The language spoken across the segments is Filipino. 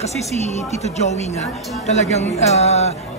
Kasi si Tito Joey nga talagang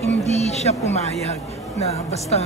hindi siya pumayag na basta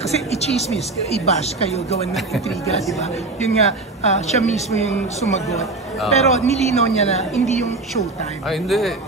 kasi i-chismis, i-bash kayo, gawan ng intriga, di ba? Yun nga, siya mismo yung sumagot. Pero nilinaw niya na hindi yung showtime. Hindi.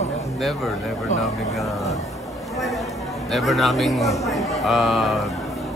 Never naming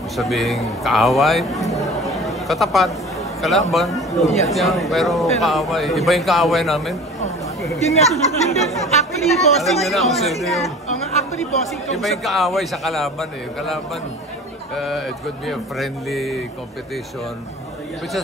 sabihing kaaway, katapat, kalaban. Yes. Pero kaaway. Iba yung kaaway namin. Yun nga, actually, bossing. Alam niyo na kung sino yun. Actually, bossing. Iba yung kaaway sa kalaban eh. Kalaban, it could be a friendly competition, which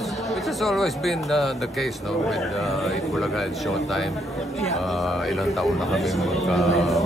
has always been the case, no, with Itbulaga and Showtime. Ilang taon na kami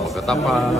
magkatapa,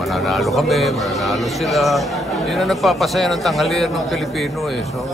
mananalo kami, mananalo sila. Yun ang nagpapasaya ng tanghalian ng Pilipino eh. So,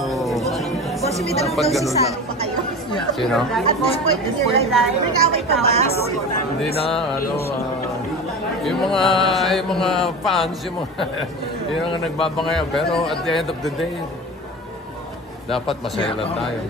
Bossing, may tanong daw si Salo pa kayo. sino? At this point in your life, nag-away pa ba? Hindi na, yung mga fans, yung ang nagbabangaya. Pero at the end of the day, dapat masaya lang tayo.